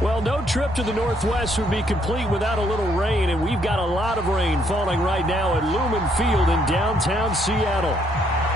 Well, no trip to the Northwest would be complete without a little rain, and we've got a lot of rain falling right now at Lumen Field in downtown Seattle.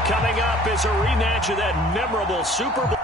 Coming up is a rematch of that memorable Super Bowl.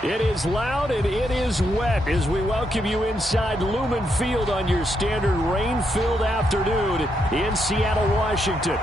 It is loud and it is wet as we welcome you inside Lumen Field on your standard rain-filled afternoon in Seattle, Washington.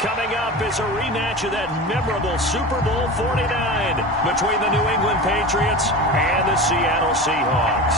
Coming up is a rematch of that memorable Super Bowl 49 between the New England Patriots and the Seattle Seahawks.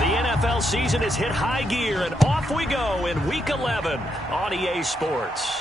The NFL season has hit high gear, and off we go in Week 11 on EA Sports.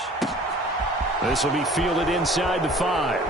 This will be fielded inside the 5.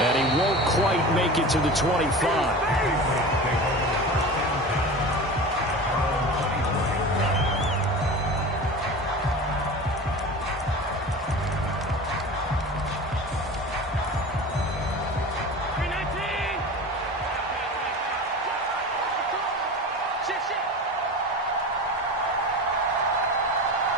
And he won't quite make it to the 25.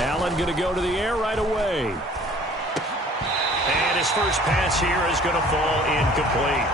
Allen going to go to the air right away. And his first pass here is going to fall incomplete.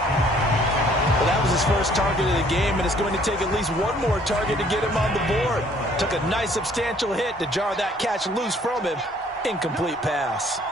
Well, that was his first target of the game, and it's going to take at least one more target to get him on the board. Took a nice substantial hit to jar that catch loose from him. Incomplete pass.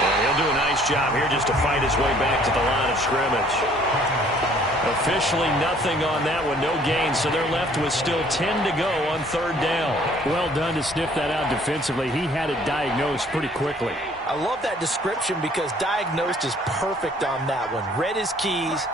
And he'll do a nice job here just to fight his way back to the line of scrimmage. Officially nothing on that one, no gain, so they're left with still 10 to go on third down. Well done to sniff that out defensively. He had it diagnosed pretty quickly. I love that description because diagnosed is perfect on that one. Read his keys,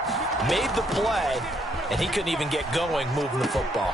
made the play, and he couldn't even get going moving the football.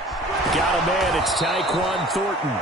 Got a man, it's Tyquan Thornton.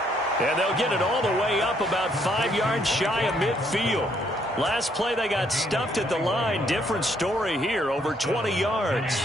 And they'll get it all the way up about 5 yards shy of midfield. Last play, they got stuffed at the line. Different story here, over 20 yards.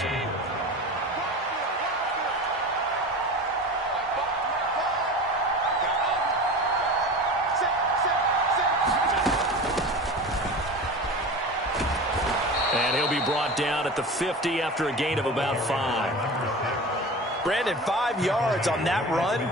And he'll be brought down at the 50 after a gain of about 5. Brandon, 5 yards on that run.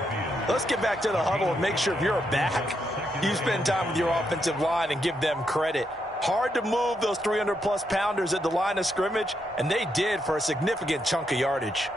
Let's get back to the huddle and make sure if you're a back, you spend time with your offensive line and give them credit. Hard to move those 300-plus pounders at the line of scrimmage, and they did for a significant chunk of yardage.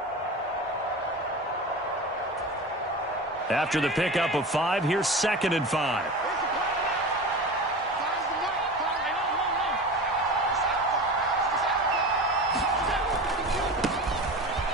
After the pickup of 5, here's 2nd and 5.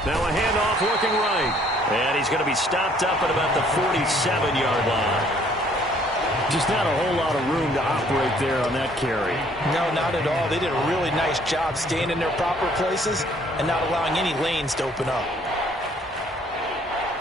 Now a handoff looking right. And he's going to be stopped up at about the 47-yard line. Just not a whole lot of room to operate there on that carry. No, not at all. They did a really nice job staying in their proper places and not allowing any lanes to open up.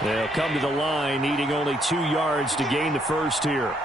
They'll come to the line, needing only 2 yards to gain the first here.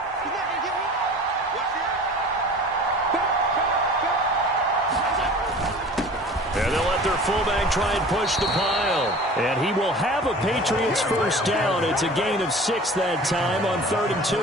And they'll let their fullback try and push the pile. And he will have a Patriots first down. It's a gain of 6 that time on 3rd and 2.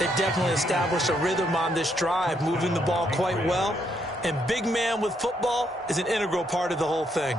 They definitely established a rhythm on this drive, moving the ball quite well. And big man with football is an integral part of the whole thing.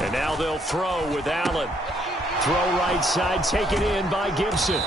And now they'll throw with Allen. Throw right side, taken in by Gibson.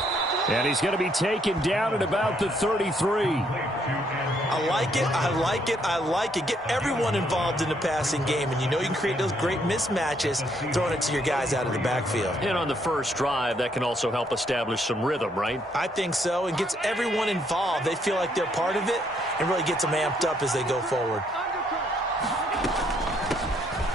And he's going to be taken down at about the 33. I like it, I like it, I like it. Get everyone involved in the passing game, and you know you can create those great mismatches throwing it to your guys out of the backfield. And on the first drive, that can also help establish some rhythm, right? I think so, and gets everyone involved. They feel like they're part of it and really gets them amped up as they go forward.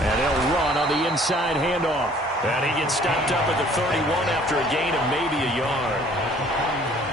And they'll run on the inside handoff. And he gets stopped up at the 31 after a gain of maybe a yard.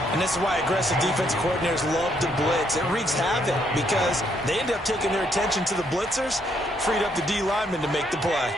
And this is why aggressive defense coordinators love to blitz. It wreaks havoc because they end up taking their attention to the blitzers, freed up the D lineman to make the play.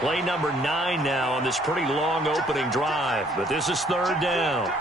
Play number 9 now on this pretty long opening drive. But this is 3rd down.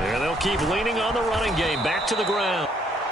There they'll keep leaning on the running game. Back to the ground.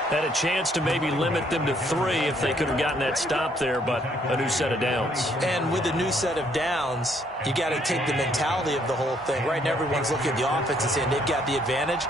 Had a chance to maybe limit them to 3 if they could have gotten that stop there, but a new set of downs. And with a new set of downs, you got to take the mentality of the whole thing. Right now, everyone's looking at the offense and saying they've got the advantage.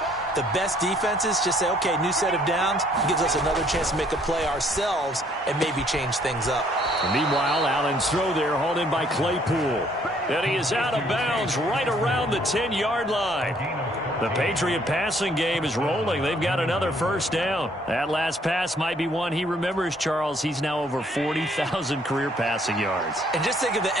The best defenses just say, okay, new set of downs. It gives us another chance to make a play ourselves and maybe change things up. And meanwhile, Allen's throw there hauled in by Claypool. And he is out of bounds right around the 10-yard line. The Patriot passing game is rolling. They've got another first down. That last pass might be one he remembers, Charles. He's now over 40,000 career passing yards. And just think of the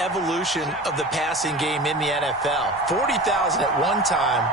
evolution of the passing game in the NFL. 40,000 at one time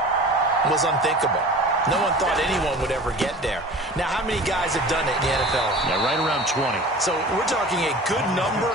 was unthinkable. No one thought anyone would ever get there. Now, how many guys have done it in the NFL? Yeah, right around 20. So we're talking a good number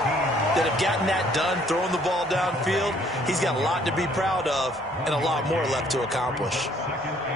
that have gotten that done, throwing the ball downfield. He's got a lot to be proud of and a lot more left to accomplish.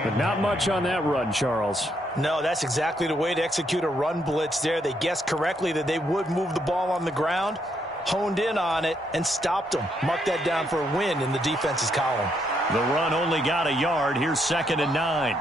But not much on that run, Charles. No, that's exactly the way to execute a run blitz there. They guessed correctly that they would move the ball on the ground, honed in on it, and stopped them. Mark that down for a win in the defense's column. The run only got a yard. Here's 2nd and 9.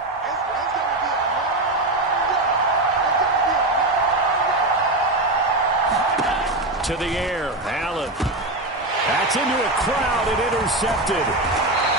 To the air, Allen. That's into a crowd and intercepted.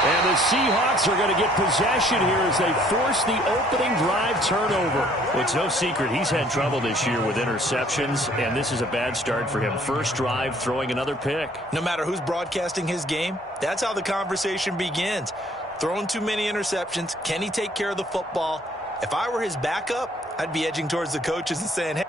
And the Seahawks are going to get possession here as they force the opening drive turnover. It's no secret he's had trouble this year with interceptions, and this is a bad start for him. First drive, throwing another pick. No matter who's broadcasting his game, that's how the conversation begins. Throwing too many interceptions. Can he take care of the football? If I were his backup, I'd be edging towards the coaches and saying, hey,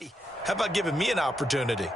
hey, how about giving me an opportunity?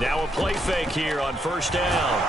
Now a play fake here on first down.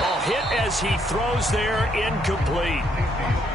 Ball hit as he throws there, incomplete.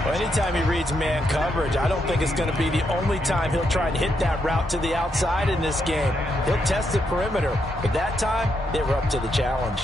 Well, anytime he reads man coverage, I don't think it's going to be the only time he'll try and hit that route to the outside in this game. He'll test the perimeter, but that time they were up to the challenge.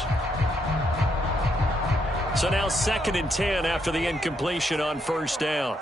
So now 2nd and 10 after the incompletion on first down.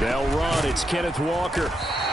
They'll run. It's Kenneth Walker.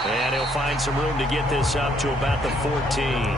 And he'll find some room to get this up to about the 14.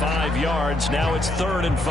5 yards. Now it's 3rd and 5.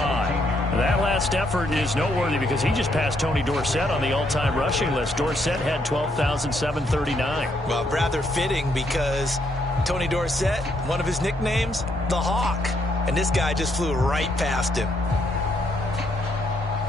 That last effort is noteworthy because he just passed Tony Dorsett on the all-time rushing list. Dorsett had 12,739. Well, rather fitting because Tony Dorsett, one of his nicknames, the Hawk. And this guy just flew right past him.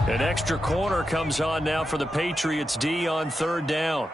An extra corner comes on now for the Patriots D on 3rd down.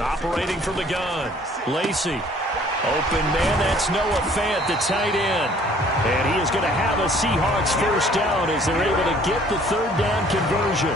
Operating from the gun, Lacy. Open man, that's Noah Fant, the tight end. And he is going to have a Seahawks first down as they're able to get the 3rd down conversion.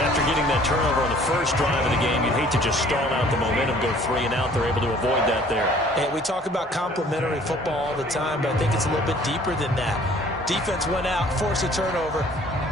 After getting that turnover on the first drive of the game, you'd hate to just stall out the momentum, go 3 and out. They're able to avoid that there. And we talk about complementary football all the time, but I think it's a little bit deeper than that. Defense went out, forced a turnover,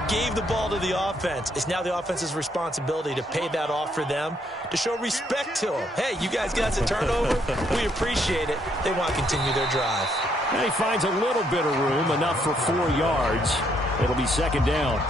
gave the ball to the offense. It's now the offense's responsibility to pay that off for them, to show respect to them. Hey, you guys got a turnover? We appreciate it. They want to continue their drive. And he finds a little bit of room, enough for 4 yards. It'll be 2nd down.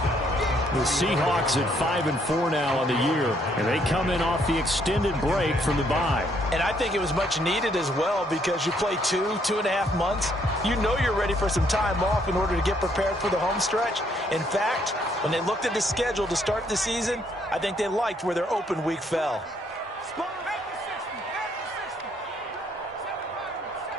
The Seahawks at 5-4 now on the year, and they come in off the extended break from the bye. And I think it was much needed as well because you play 2.5 months. You know you're ready for some time off in order to get prepared for the home stretch. In fact, when they looked at the schedule to start the season, I think they liked where their open week fell.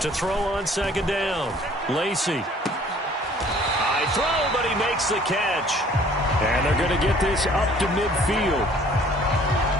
To throw on 2nd down, Lacy. High throw, but he makes the catch. And they're going to get this up to midfield.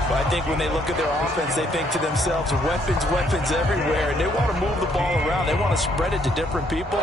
But I think when they look at their offense, they think to themselves, weapons, weapons everywhere. And they want to move the ball around. They want to spread it to different people.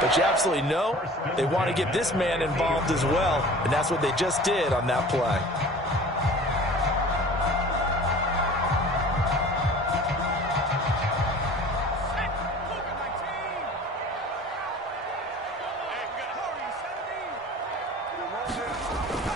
But you absolutely know they want to get this man involved as well. And that's what they just did on that play.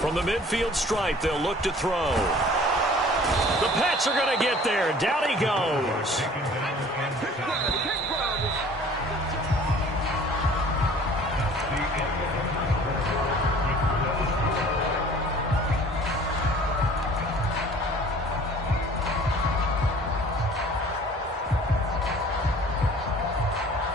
From the midfield stripe, they'll look to throw. The Pats are going to get there. Down he goes.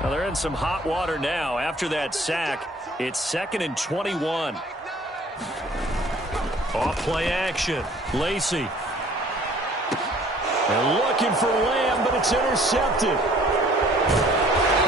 Now they're in some hot water now. After that sack, it's 2nd and 21. Off play action. Lacy. They're looking for Lamb, but it's intercepted.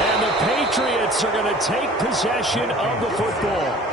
And the Patriots are going to take possession of the football.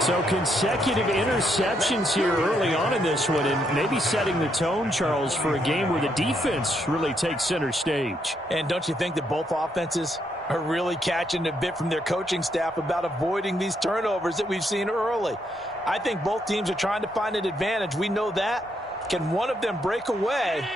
So consecutive interceptions here early on in this one, and maybe setting the tone, Charles, for a game where the defense really takes center stage. And don't you think that both offenses are really catching a bit from their coaching staff about avoiding these turnovers that we've seen early? I think both teams are trying to find an advantage. We know that. Can one of them break away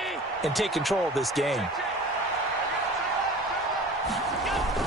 and take control of this game?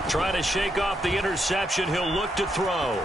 Trying to shake off the interception. He'll look to throw.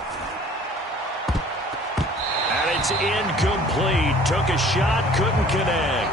And it's incomplete. Took a shot, couldn't connect.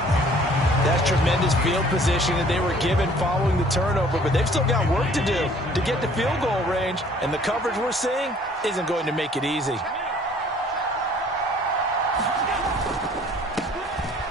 That's tremendous field position that they were given following the turnover, but they've still got work to do to get to field goal range, and the coverage we're seeing isn't going to make it easy.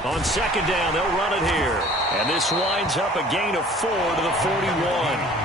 On 2nd down, they'll run it here. And this winds up a gain of 4 to the 41.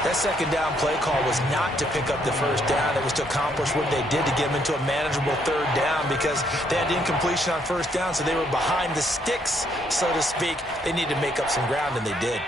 That 2nd down play call was not to pick up the first down. It was to accomplish what they did to get them into a manageable 3rd down because they had incompletion on 1st down, so they were behind the sticks, so to speak. They needed to make up some ground, and they did.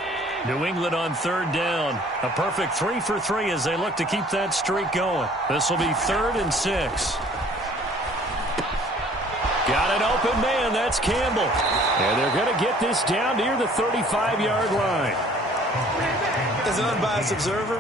New England on 3rd down. A perfect 3 for 3 as they look to keep that streak going. This will be 3rd and 6. Got an open man. That's Campbell. And they're going to get this down near the 35-yard line. As an unbiased observer,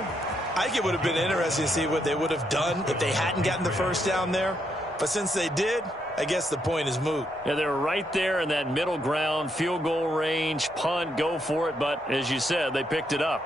I think it would have been interesting to see what they would have done if they hadn't gotten the first down there. But since they did, I guess the point is moot. Yeah, they're right there in that middle ground, field goal range, punt, go for it. But as you said, they picked it up.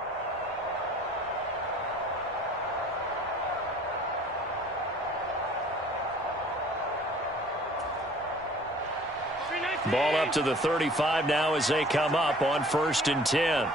Ball up to the 35 now as they come up on 1st and 10.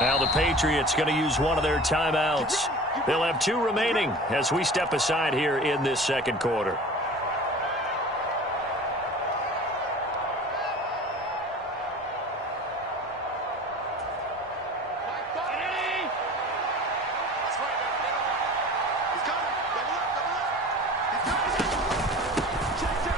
Now the Patriots going to use one of their timeouts. They'll have 2 remaining as we step aside here in this second quarter.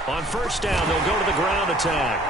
On first down, they'll go to the ground attack.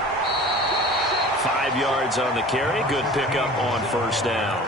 5 yards on the carry. Good pickup on first down.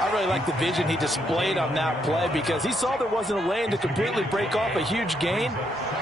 I really like the vision he displayed on that play because he saw there wasn't a lane to completely break off a huge gain.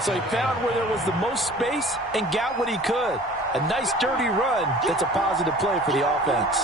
So he found where there was the most space and got what he could. A nice, dirty run that's a positive play for the offense.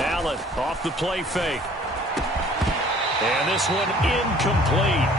Allen off the play fake. And this one incomplete.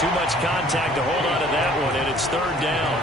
Too much contact to hold on to that one, and it's third down.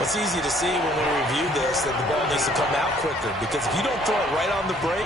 It's easy to see when we review this that the ball needs to come out quicker because if you don't throw it right on the break,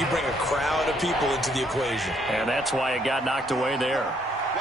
you bring a crowd of people into the equation. And that's why it got knocked away there.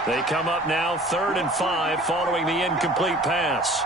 They come up now 3rd and 5 following the incomplete pass.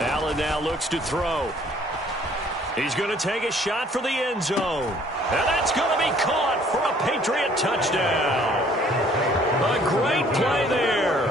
Allen now looks to throw. He's going to take a shot for the end zone. And that's going to be caught for a Patriot touchdown. A great play there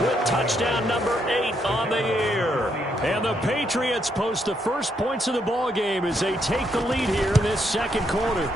with touchdown number 8 on the year. And the Patriots post the first points of the ballgame as they take the lead here in this second quarter.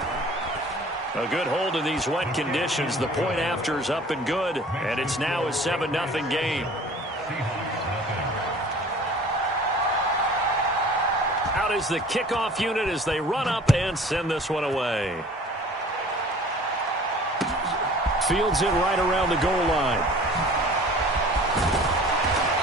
A good hold in these wet conditions. The point after is up and good. And it's now a 7-0 game. Out is the kickoff unit as they run up and send this one away. Fields it right around the goal line.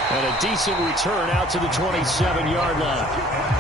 And a decent return out to the 27-yard line.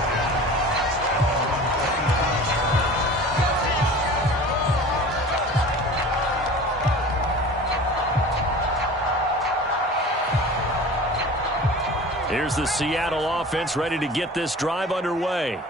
Here's the Seattle offense ready to get this drive underway.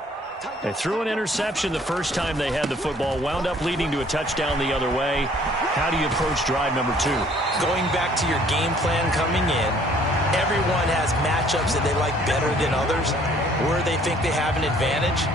They threw an interception the first time they had the football, wound up leading to a touchdown the other way. How do you approach drive number 2? Going back to your game plan coming in, everyone has matchups that they like better than others, where they think they have an advantage.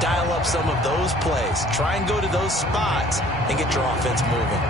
Dial up some of those plays. Try and go to those spots and get your offense moving.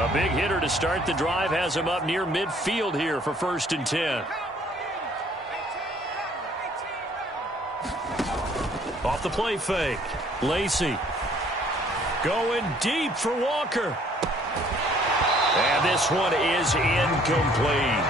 A big hitter to start the drive has him up near midfield here for 1st and 10. Off the play fake. Lacy going deep for Walker. And this one is incomplete.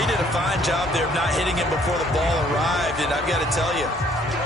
He did a fine job there of not hitting him before the ball arrived, and I've got to tell you,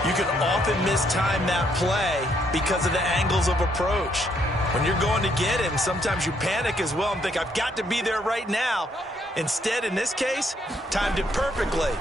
you can often mistime that play because of the angles of approach. When you're going to get him, sometimes you panic as well and think, I've got to be there right now. Instead, in this case, timed it perfectly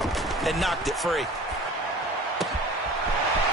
and knocked it free.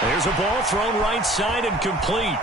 There's a ball thrown right side and complete.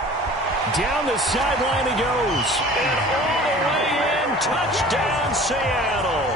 Down the sideline he goes. And all the way in, touchdown Seattle.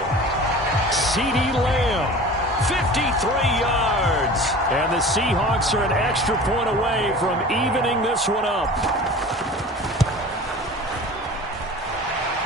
CeeDee Lamb, 53 yards. And the Seahawks are an extra point away from evening this one up.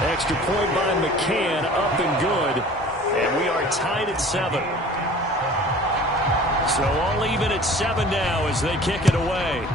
Extra point by McCann, up and good. And we are tied at 7. So all even at 7 now as they kick it away.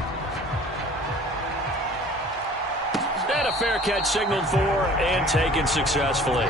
And a fair catch signaled for and taken successfully.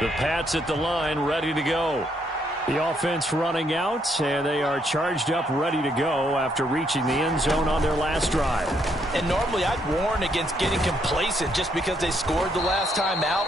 The Pats at the line, ready to go. The offense running out, and they are charged up, ready to go after reaching the end zone on their last drive. And normally I'd warn against getting complacent just because they scored the last time out.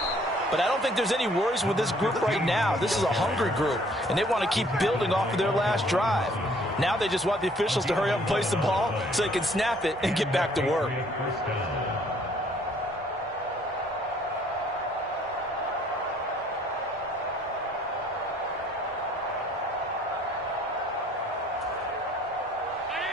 But I don't think there's any worries with this group right now. This is a hungry group, and they want to keep building off of their last drive. Now they just want the officials to hurry up and place the ball so they can snap it and get back to work.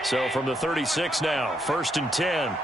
So from the 36 now, 1st and 10.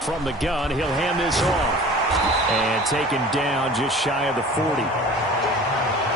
From the gun, he'll hand this off. And taken down just shy of the 40.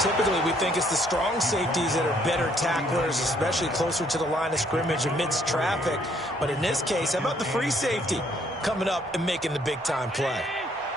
Typically, we think it's the strong safeties that are better tacklers, especially closer to the line of scrimmage amidst traffic. But in this case, how about the free safety coming up and making the big-time play?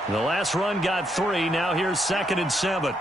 The last run got 3. Now here's 2nd and 7.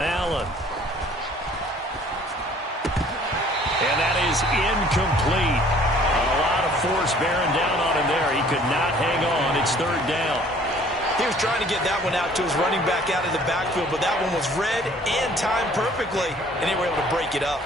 Allen. And that is incomplete. A lot of force bearing down on him there. He could not hang on. It's 3rd down. He was trying to get that one out to his running back out of the backfield, but that one was read and timed perfectly, and they were able to break it up.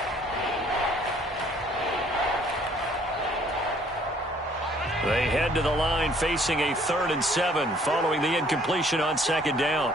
They head to the line facing a 3rd and 7 following the incompletion on 2nd down.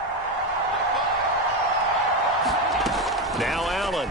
Now Allen.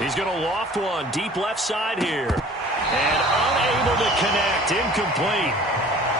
He's going to loft one deep left side here. And unable to connect. Incomplete.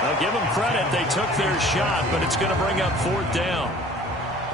I'll give them credit. They took their shot, but it's going to bring up 4th down.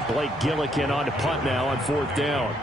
Blake Gillikin on to punt now on 4th down.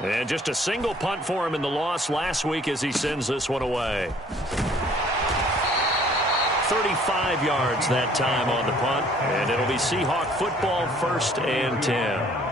And just a single punt for him in the loss last week as he sends this one away. 35 yards that time on the punt, and it'll be Seahawk football 1st and 10.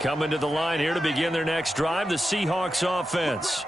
Coming to the line here to begin their next drive, the Seahawks offense.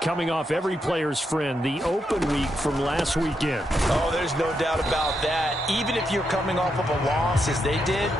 Coming off every player's friend, the open week from last weekend. Oh, there's no doubt about that. Even if you're coming off of a loss as they did,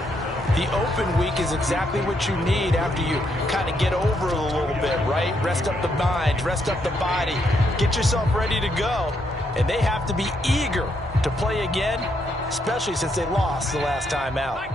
the open week is exactly what you need after you kind of get over it a little bit, right? Rest up the mind, rest up the body, get yourself ready to go. And they have to be eager to play again, especially since they lost the last time out.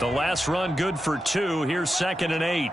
The last run good for 2. Here's 2nd and 8.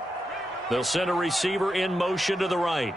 They'll send a receiver in motion to the right.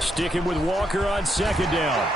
Sticking with Walker on 2nd down.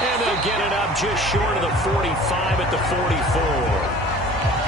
And they'll get it up just short of the 45 at the 44.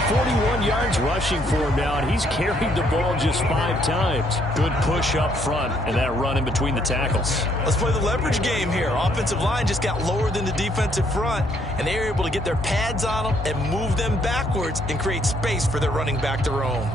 41 yards rushing for him now, and he's carried the ball just 5 times. Good push up front, and that run in between the tackles. Let's play the leverage game here. Offensive line just got lower than the defensive front, and they were able to get their pads on them and move them backwards and create space for their running back to roam.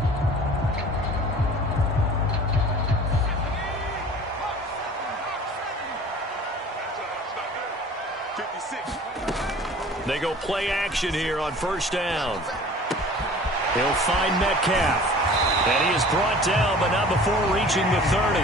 They go play action here on 1st down. He'll find Metcalf. And he is brought down, but not before reaching the 30.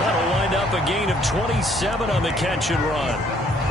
That'll wind up a gain of 27 on the catch and run.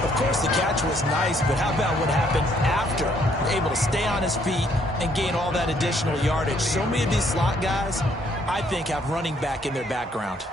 Of course, the catch was nice, but how about what happened after? Able to stay on his feet and gain all that additional yardage. So many of these slot guys, I think, have running back in their background.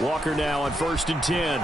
Walker now on 1st and 10.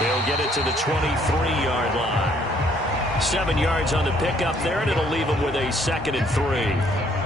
He'll get it to the 23-yard line. 7 yards on the pickup there, and it'll leave him with a 2nd and 3.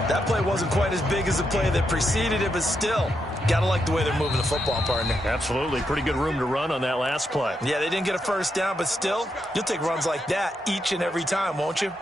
That play wasn't quite as big as the play that preceded it, but still, gotta like the way they're moving the football, partner. Absolutely. Pretty good room to run on that last play. Yeah, they didn't get a 1st down, but still, you'll take runs like that each and every time, won't you?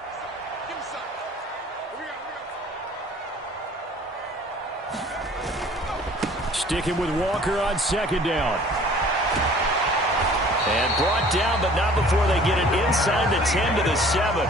Sticking with Walker on 2nd down. And brought down, but not before they get it inside the 10 to the 7.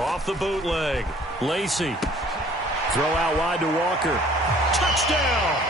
Off the bootleg. Lacey. Throw out wide to Walker. Touchdown!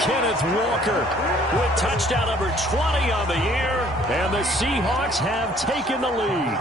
Kenneth Walker with touchdown number 20 on the year, and the Seahawks have taken the lead.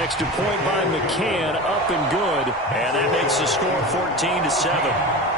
Extra point by McCann, up and good, and that makes the score 14-7.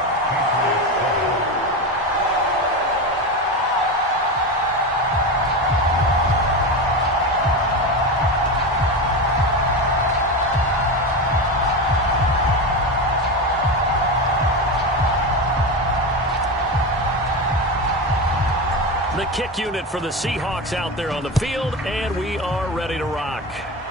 The kick unit for the Seahawks out there on the field, and we are ready to rock.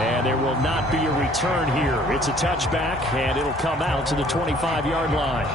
And there will not be a return here. It's a touchback, and it'll come out to the 25-yard line.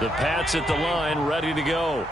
The Pats at the line, ready to go.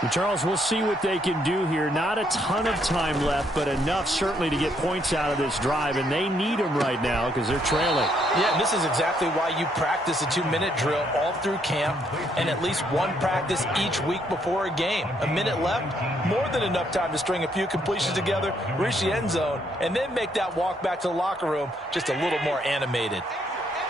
And Charles, we'll see what they can do here. Not a ton of time left, but enough certainly to get points out of this drive, and they need them right now because they're trailing. Yeah, and this is exactly why you practice a 2-minute drill all through camp and at least one practice each week before a game. A minute left, more than enough time to string a few completions together, reach the end zone, and then make that walk back to the locker room just a little more animated.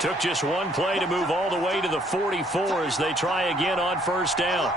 Took just one play to move all the way to the 44 as they try again on first down.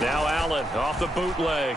Now Allen off the bootleg.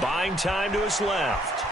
Buying time to his left.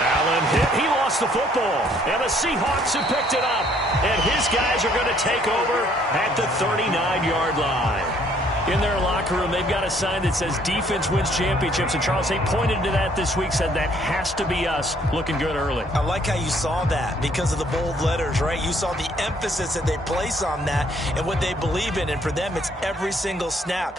Allen hit. He lost the football. And the Seahawks have picked it up. And his guys are going to take over at the 39-yard line. In their locker room, they've got a sign that says defense wins championships. And Charles, they pointed to that this week, said that has to be us. Looking good early. I like how you saw that because of the bold letters, right? You saw the emphasis that they place on that and what they believe in. And for them, it's every single snap.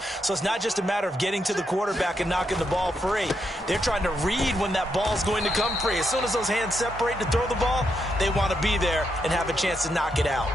So it's not just a matter of getting to the quarterback and knocking the ball free. They're trying to read when that ball's going to come free. As soon as those hands separate to throw the ball, they want to be there and have a chance to knock it out.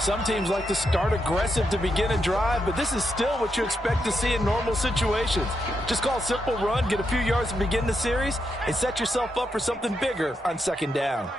Some teams like to start aggressive to begin a drive, but this is still what you expect to see in normal situations. Just call a simple run, get a few yards to begin the series, and set yourself up for something bigger on second down.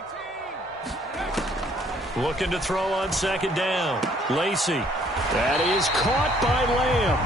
Looking to throw on second down. Lacy. That is caught by Lamb.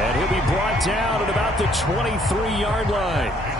And he'll be brought down at about the 23-yard line.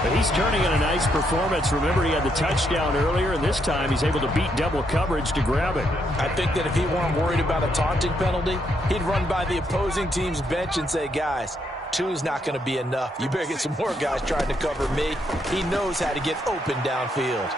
But he's turning in a nice performance. Remember, he had the touchdown earlier, and this time he's able to beat double coverage to grab it. I think that if he weren't worried about a taunting penalty, he'd run by the opposing team's bench and say, guys, 2 is not going to be enough. You better get some more guys trying to cover me. He knows how to get open downfield.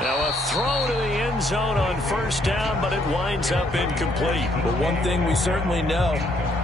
Now a throw to the end zone on first down, but it winds up incomplete. But one thing we certainly know,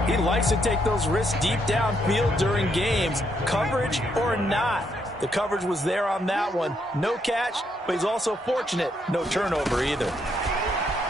he likes to take those risks deep downfield during games, coverage or not. The coverage was there on that one. No catch, but he's also fortunate. No turnover either.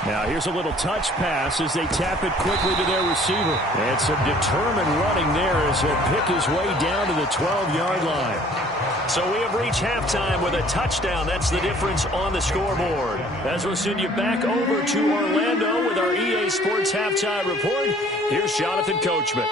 Now here's a little touch pass as they tap it quickly to their receiver. And some determined running there as he'll pick his way down to the 12-yard line. So we have reached halftime with a touchdown. That's the difference on the scoreboard. As we'll send you back over to Orlando with our EA Sports Halftime Report, here's Jonathan Coachman.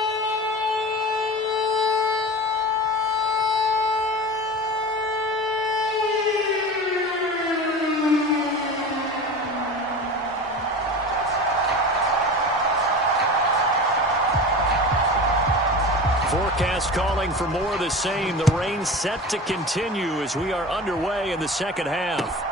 Forecast calling for more of the same. The rain set to continue as we are underway in the second half.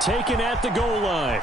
Taken at the goal line.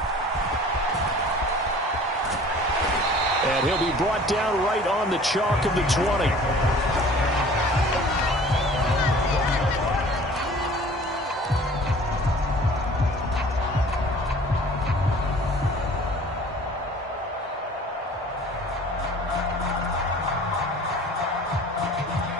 And he'll be brought down right on the chalk of the 20.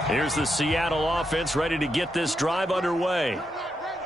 Here's the Seattle offense ready to get this drive underway.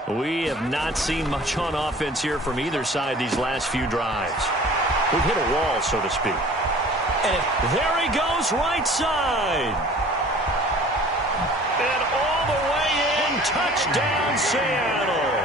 We have not seen much on offense here from either side these last few drives. We've hit a wall, so to speak. And there he goes, right side. And all the way in, touchdown Seattle.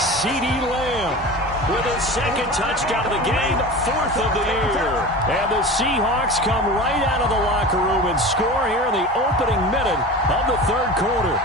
CeeDee Lamb with a second touchdown of the game, 4th of the year. And the Seahawks come right out of the locker room and score here in the opening minute of the third quarter.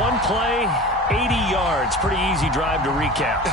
One play, 80 yards. Pretty easy drive to recap.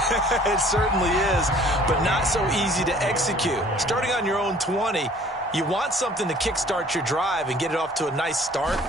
It certainly is, but not so easy to execute. Starting on your own 20, you want something to kickstart your drive and get it off to a nice start.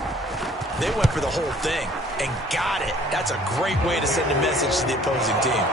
They went for the whole thing and got it. That's a great way to send a message to the opposing team.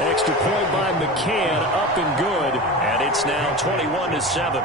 Extra point by McCann, up and good, and it's now 21-7.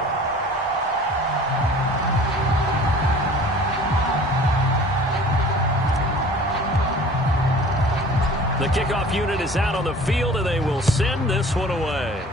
The kickoff unit is out on the field, and they will send this one away.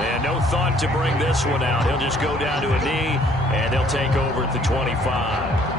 And no thought to bring this one out. He'll just go down to a knee, and they'll take over at the 25.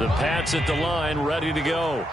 The Pats at the line, ready to go.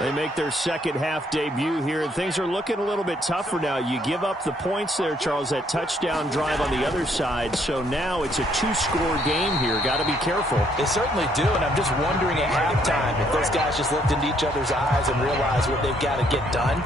They make their second half debut here, and things are looking a little bit tougher now. You give up the points there, Charles, that touchdown drive on the other side. So now it's a two-score game here. Got to be careful. They certainly do, and I'm just wondering at halftime if those guys just looked into each other's eyes and realized what they've got to get done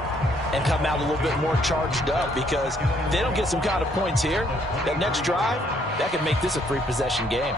and come out a little bit more charged up, because if they don't get some kind of points here, that next drive, that could make this a three-possession game.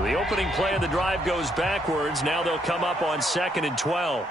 The opening play of the drive goes backwards. Now they'll come up on 2nd and 12.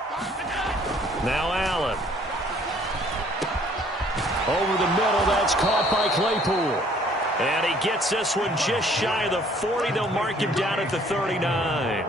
Now Allen. Over the middle, that's caught by Claypool. And he gets this one just shy of the 40. They'll mark him down at the 39.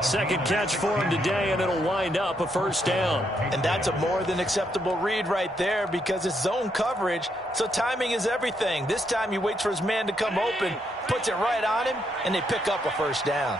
Second catch for him today, and it'll wind up a first down. And that's a more than acceptable read right there, because it's zone coverage, so timing is everything. This time he waits for his man to come open, puts it right on him, and they pick up a first down.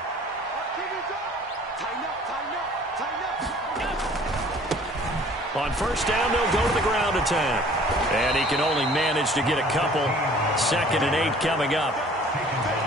On first down, they'll go to the ground attack. And he can only manage to get a couple. 2nd and 8 coming up.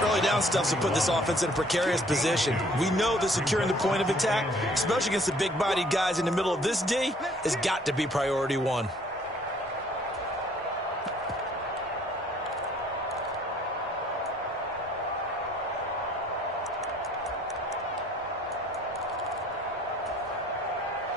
Early down stuff's to put this offense in a precarious position. We know that securing the point of attack, especially against the big-bodied guys in the middle of this D, has got to be priority one.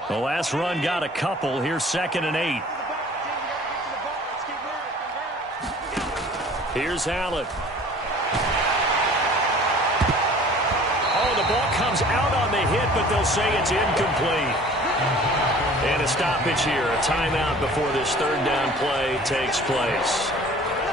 The last run got a couple. Here's 2nd and 8. Here's Allen. Oh, the ball comes out on the hit, but they'll say it's incomplete. And a stoppage here, a timeout before this third down play takes place.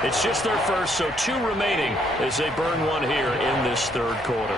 It's just their first, so 2 remaining as they burn one here in this third quarter.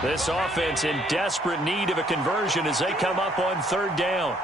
This offense in desperate need of a conversion as they come up on third down.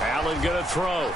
Allen going to throw.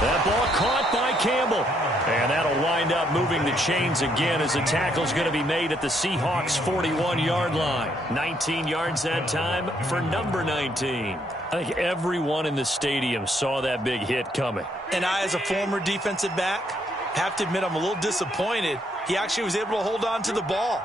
That ball caught by Campbell. And that'll wind up moving the chains again as the tackle's going to be made at the Seahawks' 41-yard line. 19 yards that time for number 19. I think everyone in the stadium saw that big hit coming. And I, as a former defensive back, have to admit I'm a little disappointed. He actually was able to hold on to the ball.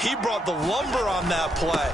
He brought the lumber on that play.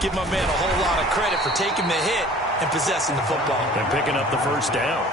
Give my man a whole lot of credit for taking the hit and possessing the football. And picking up the first down.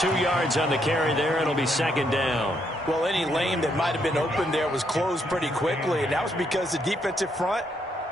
2 yards on the carry there. It'll be 2nd down. Well, any lane that might have been open there was closed pretty quickly, and that was because the defensive front,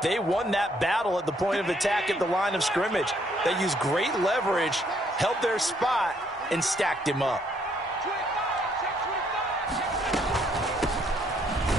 they won that battle at the point of attack at the line of scrimmage. They used great leverage, held their spot, and stacked him up.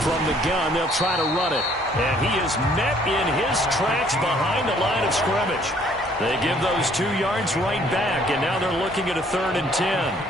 From the gun, they'll try to run it. And he is met in his tracks behind the line of scrimmage. They give those 2 yards right back, and now they're looking at a 3rd and 10.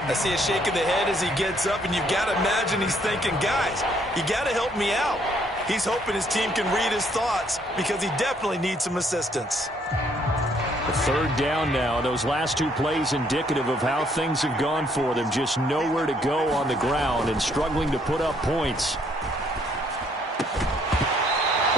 I see a shake of the head as he gets up, and you've got to imagine he's thinking, guys, you got to help me out. He's hoping his team can read his thoughts because he definitely needs some assistance. A 3rd down now. Those last 2 plays indicative of how things have gone for them. Just nowhere to go on the ground and struggling to put up points.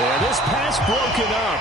And this pass broken up.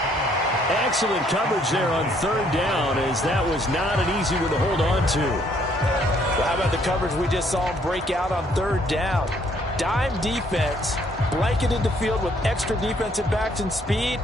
Excellent coverage there on 3rd down, as that was not an easy one to hold on to. Well, how about the coverage we just saw him break out on 3rd down? Dime defense, blanketed the field with extra defensive backs and speed,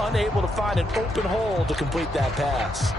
unable to find an open hole to complete that pass.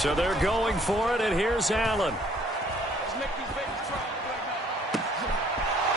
So they're going for it, and here's Allen.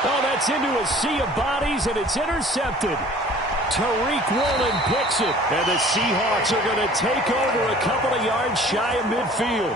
Oh, that's into a sea of bodies, and it's intercepted. Tariq Woolen picks it, and the Seahawks are going to take over a couple of yards shy of midfield.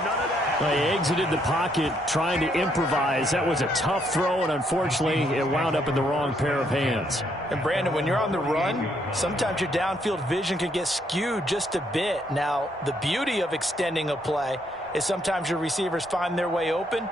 They exited the pocket trying to improvise. That was a tough throw, and unfortunately, it wound up in the wrong pair of hands. And, Brandon, when you're on the run, sometimes your downfield vision can get skewed just a bit. Now, the beauty of extending a play is sometimes your receivers find their way open,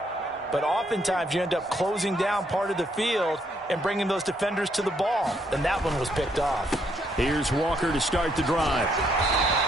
but oftentimes you end up closing down part of the field and bringing those defenders to the ball. And that one was picked off. Here's Walker to start the drive.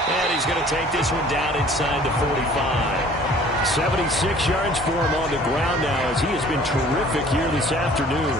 And he's going to take this one down inside the 45. 76 yards for him on the ground now as he has been terrific here this afternoon.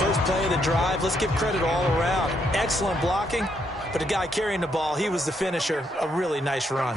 First play of the drive, let's give credit all around. Excellent blocking, but the guy carrying the ball, he was the finisher. A really nice run.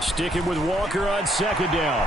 Sticking with Walker on second down.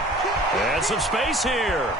And some space here.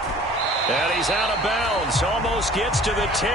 And he's out of bounds. Almost gets to the 10.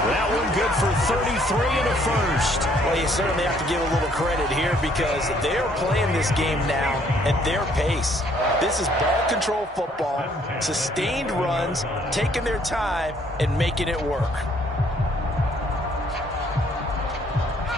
That one good for 33 and a first. Well, you certainly have to give a little credit here because they're playing this game now at their pace. This is ball control football, sustained runs, taking their time, and making it work.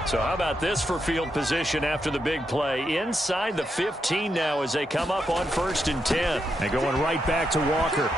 So how about this for field position after the big play? Inside the 15 now as they come up on 1st and 10. And going right back to Walker.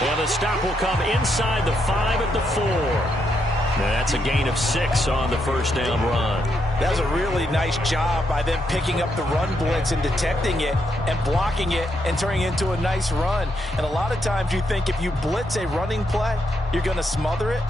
And the stop will come inside the 5 at the 4. And that's a gain of 6 on the first down run. That was a really nice job by them picking up the run blitz and detecting it and blocking it and turning it into a nice run. And a lot of times you think if you blitz a running play, you're going to smother it.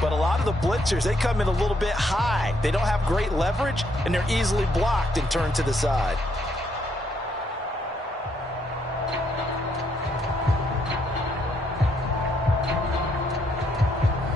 But a lot of the blitzers, they come in a little bit high. They don't have great leverage, and they're easily blocked and turned to the side.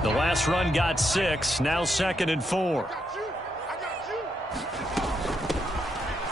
The last run got 6, now 2nd and 4.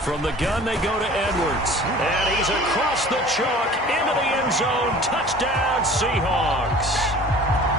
From the gun, they go to Edwards. And he's across the chalk into the end zone. Touchdown, Seahawks.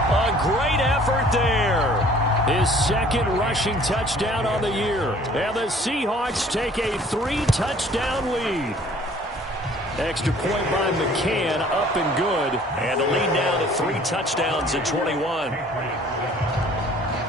A great effort there. His 2nd rushing touchdown on the year. And the Seahawks take a 3-touchdown lead. Extra point by McCann, up and good. And the lead now to 3 touchdowns at 21.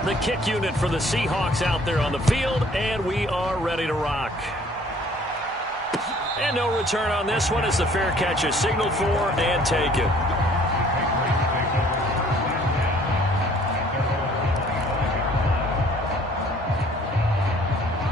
The kick unit for the Seahawks out there on the field, and we are ready to rock. And no return on this one as the fair catch is signaled for and taken.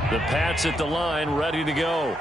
The Pats at the line, ready to go.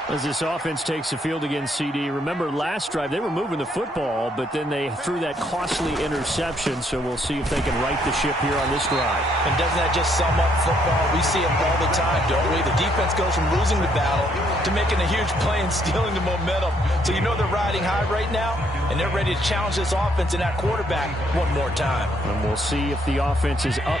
As this offense takes the field against CD. Remember, last drive, they were moving the football, but then they threw that costly interception, so we'll see if they can right the ship here on this drive. And doesn't that just sum up football? We see it all the time, don't we? The defense goes from losing the battle to making a huge play and stealing the momentum. So you know they're riding high right now, and they're ready to challenge this offense and that quarterback one more time. And we'll see if the offense is up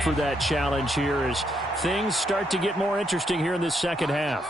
for that challenge here as things start to get more interesting here in this second half.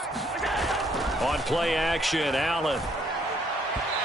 On play action, Allen.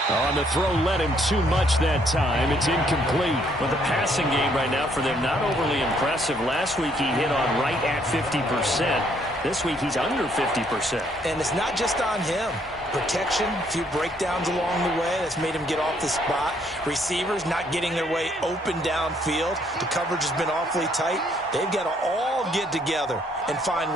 On the throw, led him too much that time. It's incomplete. But the passing game right now for them, not overly impressive. Last week he hit on right at 50%. This week he's under 50%. And it's not just on him. Protection, a few breakdowns along the way. That's made him get off the spot. Receivers not getting their way open downfield. The coverage has been awfully tight. They've got to all get together and find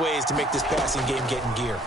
ways to make this passing game get in gear.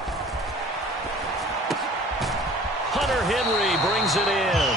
Hunter Henry brings it in.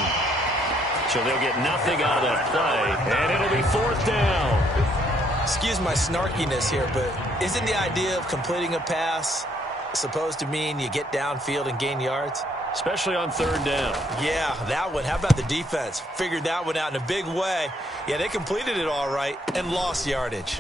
So they'll get nothing out of that play. And it'll be 4th down. Excuse my snarkiness here, but isn't the idea of completing a pass supposed to mean you get downfield and gain yards? Especially on 3rd down. Yeah, that one. How about the defense? Figured that one out in a big way. Yeah, they completed it all right and lost yardage.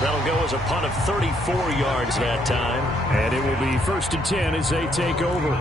That'll go as a punt of 34 yards that time. And it will be 1st and 10 as they take over.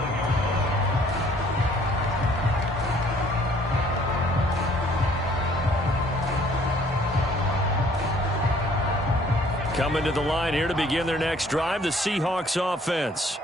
Coming to the line here to begin their next drive, the Seahawks offense.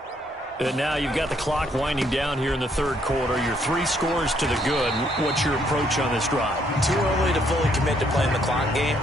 And now you've got the clock winding down here in the 3rd quarter. Your 3 scores to the good. What's your approach on this drive? Too early to fully commit to playing the clock game.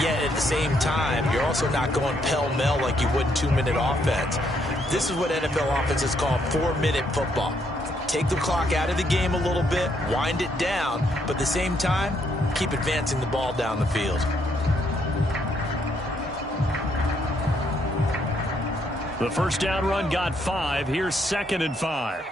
Yet at the same time, you're also not going pell-mell like you would in 2-minute offense. This is what NFL offenses call 4-minute football. take the clock out of the game a little bit, wind it down, but at the same time, keep advancing the ball down the field. The first down run got 5. Here's 2nd and 5.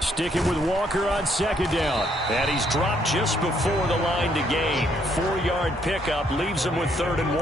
Sticking with Walker on 2nd down. And he's dropped just before the line to gain. 4-yard pickup leaves him with 3rd and 1.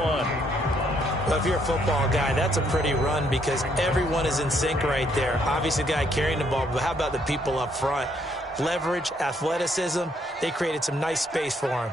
Well, if you're a football guy, that's a pretty run because everyone is in sync right there. Obviously, the guy carrying the ball, but how about the people up front? Leverage, athleticism, they created some nice space for him.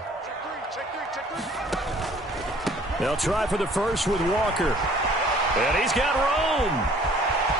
They'll try for the first with Walker. And he's got room.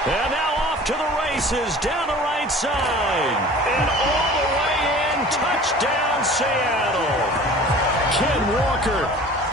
And now off to the races down the right side. And all the way in, touchdown Seattle. Ken Walker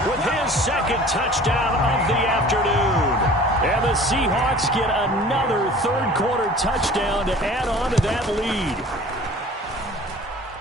with his 2nd touchdown of the afternoon. And the Seahawks get another 3rd-quarter touchdown to add on to that lead.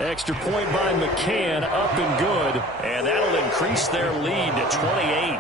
Extra point by McCann, up and good. And that'll increase their lead to 28.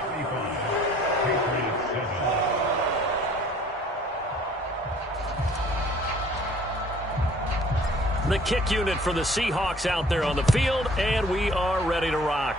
The kick unit for the Seahawks out there on the field, and we are ready to rock.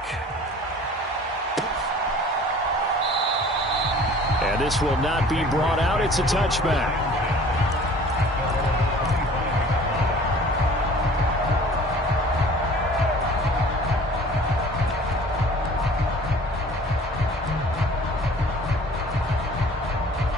And this will not be brought out. It's a touchback.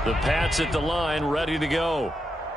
The Pats at the line, ready to go.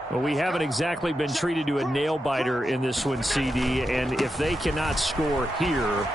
Well, we haven't exactly been treated to a nail-biter in this one, CD, and if they cannot score here,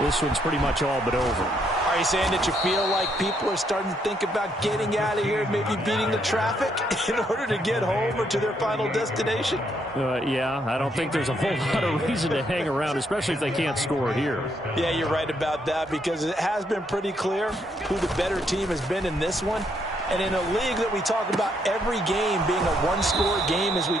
this one's pretty much all but over. Are you saying that you feel like people are starting to think about getting out of here, maybe beating the traffic in order to get home or to their final destination? Yeah, I don't think there's a whole lot of reason to hang around, especially if they can't score here. Yeah, you're right about that because it has been pretty clear who the better team has been in this one. And in a league that we talk about every game being a one-score game as we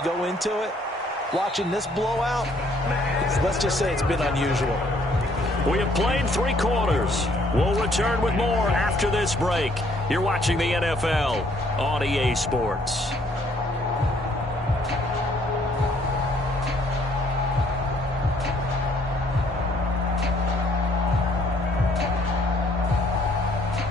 go into it, watching this blowout, let's just say it's been unusual. We have played 3 quarters. We'll return with more after this break. You're watching the NFL on EA Sports.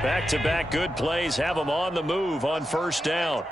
Back-to-back good plays have them on the move on 1st down.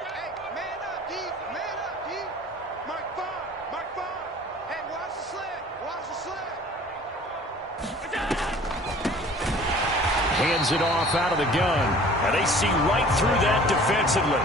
Hands it off out of the gun. And they see right through that defensively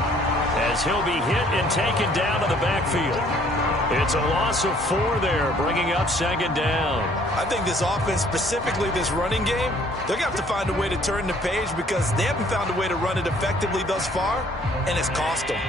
as he'll be hit and taken down to the backfield. It's a loss of 4 there, bringing up 2nd down. I think this offense, specifically this running game, they're going to have to find a way to turn the page because they haven't found a way to run it effectively thus far, and it's cost them.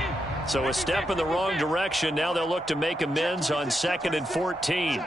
So a step in the wrong direction. Now they'll look to make amends on 2nd and 14.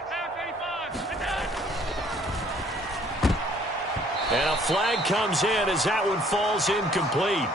And a flag comes in as that one falls incomplete.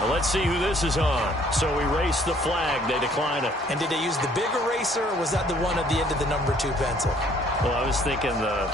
Well, let's see who this is on. So erase the flag. They decline it. And did they use the big eraser, or was that the one at the end of the number 2 pencil? Well, I was thinking the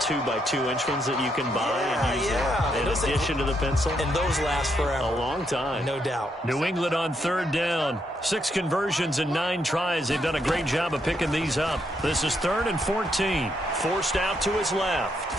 2x2-inch ones that you can buy and use in addition to the pencil. And those last forever. A long time. No doubt. New England on 3rd down. 6 conversions and 9 tries. They've done a great job of picking these up. This is 3rd and 14. Forced out to his left.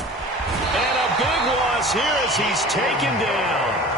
And a big loss here as he's taken down.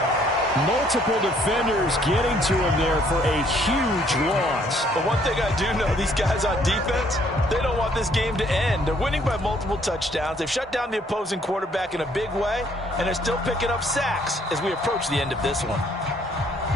Multiple defenders getting to him there for a huge loss. But one thing I do know, these guys on defense, they don't want this game to end. They're winning by multiple touchdowns. They've shut down the opposing quarterback in a big way, and they're still picking up sacks as we approach the end of this one.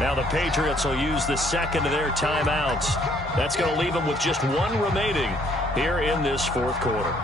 Now the Patriots will use the 2nd of their timeouts. That's going to leave them with just 1 remaining here in this 4th quarter.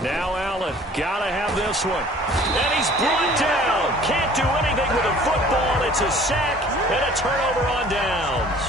Now Allen, gotta have this one. And he's brought down. Can't do anything with the football. It's a sack and a turnover on downs.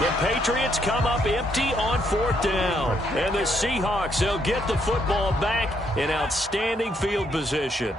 The Patriots come up empty on 4th down. And the Seahawks, they'll get the football back in outstanding field position.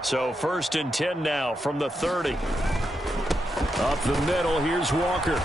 So 1st and 10 now from the 30. Up the middle, here's Walker.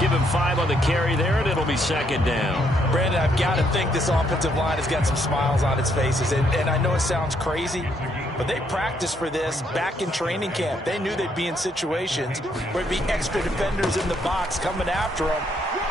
Give him 5 on the carry there, and it'll be second down. Brandon, I've got to think this offensive line has got some smiles on its faces. And I know it sounds crazy, but they practiced for this back in training camp. They knew they'd be in situations where there'd be extra defenders in the box coming after them,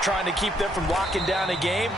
trying to keep them from locking down a game.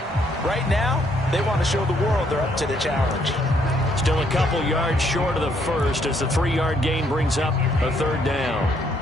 Right now, they want to show the world they're up to the challenge. Still a couple yards short of the first as the 3-yard gain brings up a third down.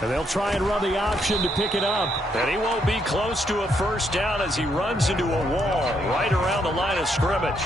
And they'll try and run the option to pick it up. And he won't be close to a first down as he runs into a wall right around the line of scrimmage.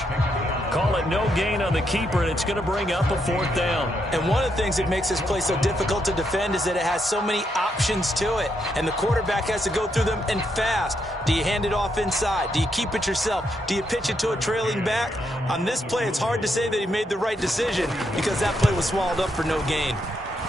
Call it no gain on the keeper, and it's going to bring up a 4th down. And one of the things that makes this play so difficult to defend is that it has so many options to it, and the quarterback has to go through them and fast. Do you hand it off inside? Do you keep it yourself? Do you pitch it to a trailing back? On this play, it's hard to say that he made the right decision because that play was swallowed up for no gain.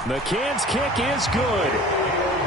McCann's kick is good.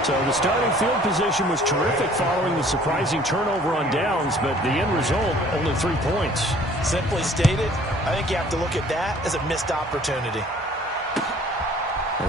So the starting field position was terrific following the surprising turnover on downs, but the end result, only 3 points. Simply stated, I think you have to look at that as a missed opportunity.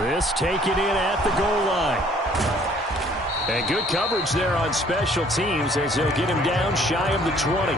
This taken in at the goal line. And good coverage there on special teams as they'll get him down shy of the 20.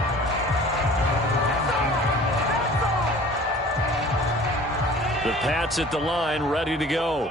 The Pats at the line, ready to go.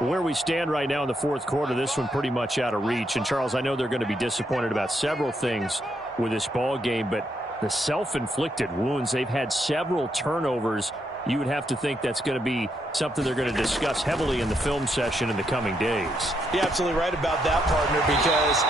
Where we stand right now in the 4th quarter, this one pretty much out of reach. And, Charles, I know they're going to be disappointed about several things with this ball game, but the self-inflicted wounds, they've had several turnovers. You would have to think that's going to be something they're going to discuss heavily in the film session in the coming days. You're absolutely right about that, partner, because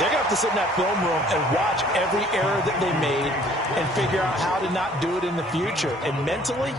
they're going to have to sit in that film room and watch every error that they made and figure out how to not do it in the future. And mentally,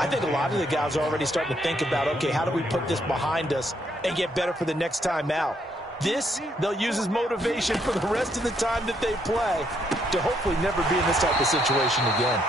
I think a lot of the guys are already starting to think about, okay, how do we put this behind us and get better for the next time out? This, they'll use as motivation for the rest of the time that they play to hopefully never be in this type of situation again.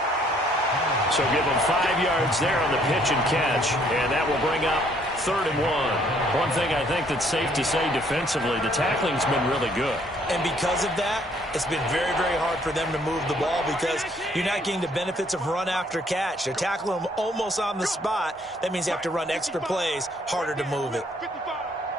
So give them 5 yards there on the pitch and catch, and that will bring up 3rd and 1. One thing I think that's safe to say defensively, the tackling's been really good. And because of that, it's been very, very hard for them to move the ball because you're not getting the benefits of run after catch. They're tackling them almost on the spot. That means you have to run extra plays, harder to move it.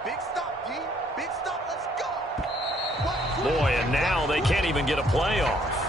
Big stop, D. Big stop. Let's go. Boy, and now they can't even get a play off.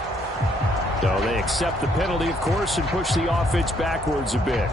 So they accept the penalty, of course, and push the offense backwards a bit.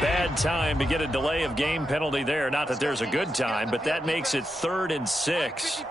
Bad time to get a delay of game penalty there. Not that there's a good time, but that makes it 3rd and 6.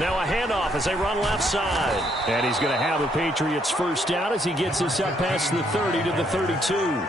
Now a handoff as they run left side. And he's going to have a Patriots first down as he gets us up past the 30 to the 32.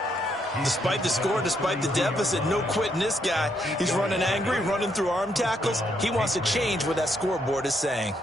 Despite the score, despite the deficit, no quitting this guy. He's running angry, running through arm tackles. He wants to change what that scoreboard is saying.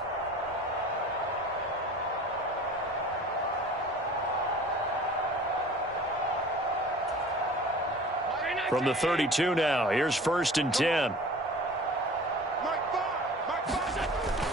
From the 32 now, here's 1st and 10.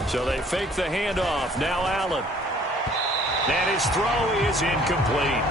So they fake the handoff. Now Allen. And his throw is incomplete.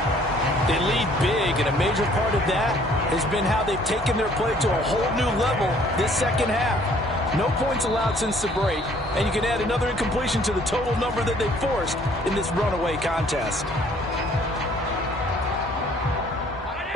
They lead big, and a major part of that has been how they've taken their play to a whole new level this second half. No points allowed since the break, and you can add another incompletion to the total number that they forced in this runaway contest.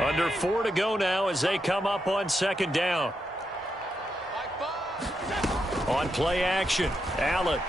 Under 4 to go now as they come up on 2nd down. On play action, Allen.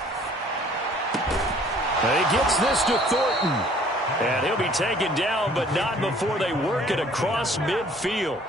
And he gets this to Thornton. And he'll be taken down, but not before they work it across midfield.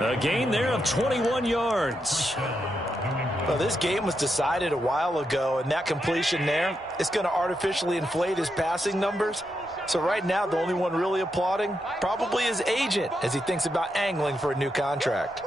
A gain there of 21 yards. Well, this game was decided a while ago, and that completion there is going to artificially inflate his passing numbers. So right now, the only one really applauding probably his agent as he thinks about angling for a new contract.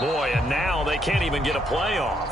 Boy, and now they can't even get a playoff.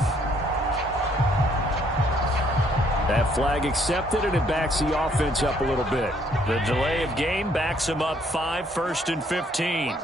That flag accepted, and it backs the offense up a little bit. The delay of game backs him up 5, 1st and 15.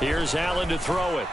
Here's Allen to throw it.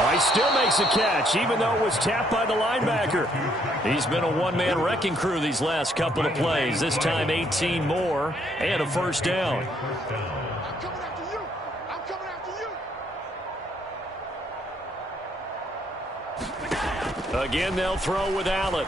Oh, he still makes a catch, even though it was tapped by the linebacker. He's been a one-man wrecking crew these last couple of plays. This time 18 more and a first down. I'm coming after you. I'm coming after you. Again, they'll throw with Allen.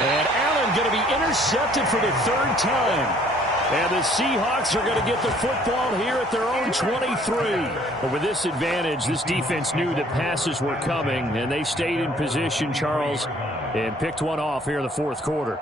And Allen going to be intercepted for the third time. And the Seahawks are going to get the football here at their own 23. But with this advantage, this defense knew that passes were coming, and they stayed in position, Charles, and picked one off here in the fourth quarter.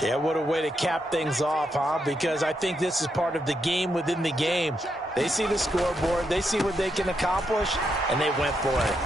Yeah, what a way to cap things off, huh? Because I think this is part of the game within the game. They see the scoreboard, they see what they can accomplish, and they went for it.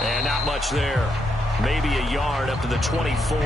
And not much there. Maybe a yard up to the 24.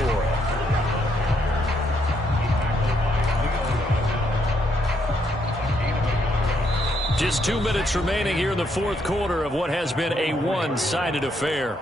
Just 2 minutes remaining here in the fourth quarter of what has been a one-sided affair.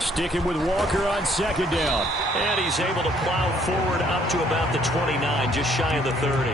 Sticking with Walker on second down. And he's able to plow forward up to about the 29, just shy of the 30.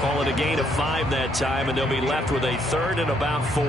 Call it a gain of 5 that time, and they'll be left with a third and about 4.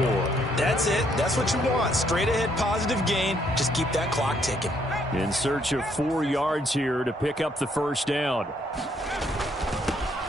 That's it. That's what you want. Straight ahead positive gain. Just keep that clock ticking. In search of 4 yards here to pick up the first down.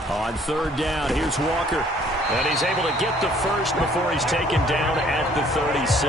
On third down, here's Walker. And he's able to get the first before he's taken down at the 36.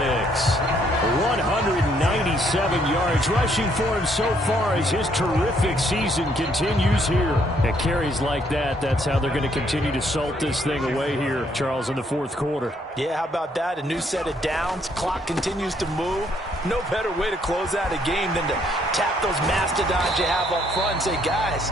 197 yards rushing for him so far as his terrific season continues here. At carries like that, that's how they're going to continue to salt this thing away here, Charles, in the fourth quarter. Yeah, how about that? A new set of downs. Clock continues to move. No better way to close out a game than to tap those mastodons you have up front and say, guys,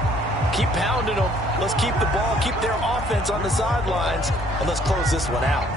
keep pounding them. Let's keep the ball, keep their offense on the sidelines, and let's close this one out.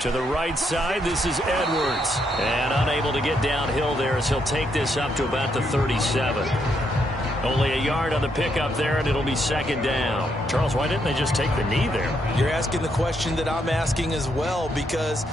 To the right side, this is Edwards. And unable to get downhill there as he'll take this up to about the 37. Only a yard on the pickup there, and it'll be second down. Charles, why didn't they just take the knee there? You're asking the question that I'm asking as well, because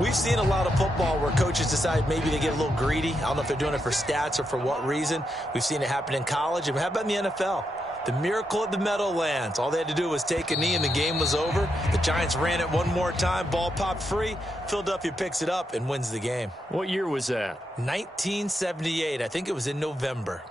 we've seen a lot of football where coaches decide maybe they get a little greedy. I don't know if they're doing it for stats or for what reason. We've seen it happen in college. And how about in the NFL? The miracle of the Meadowlands. All they had to do was take a knee and the game was over. The Giants ran it one more time. Ball popped free. Philadelphia picks it up and wins the game. What year was that? 1978. I think it was in November.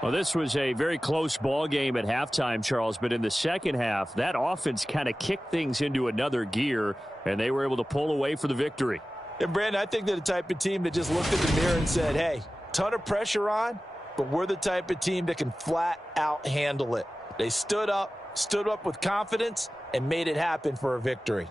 Well, this was a very close ball game at halftime, Charles, but in the second half, that offense kind of kicked things into another gear, and they were able to pull away for the victory. And, Brandon, I think they're the type of team that just looked at the mirror and said, hey, ton of pressure on, but we're the type of team that can flat out handle it. They stood up with confidence, and made it happen for a victory.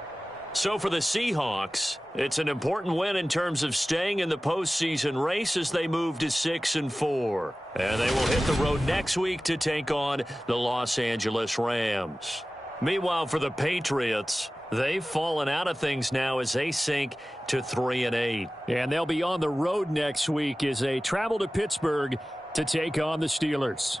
So for the Seahawks, it's an important win in terms of staying in the postseason race as they move to 6-4. And they will hit the road next week to take on the Los Angeles Rams. Meanwhile, for the Patriots, they've fallen out of things now as they sink to 3-8. And they'll be on the road next week as they travel to Pittsburgh to take on the Steelers.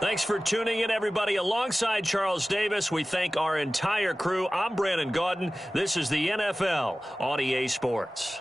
Thanks for tuning in, everybody. Alongside Charles Davis, we thank our entire crew. I'm Brandon Gaudin. This is the NFL on EA Sports.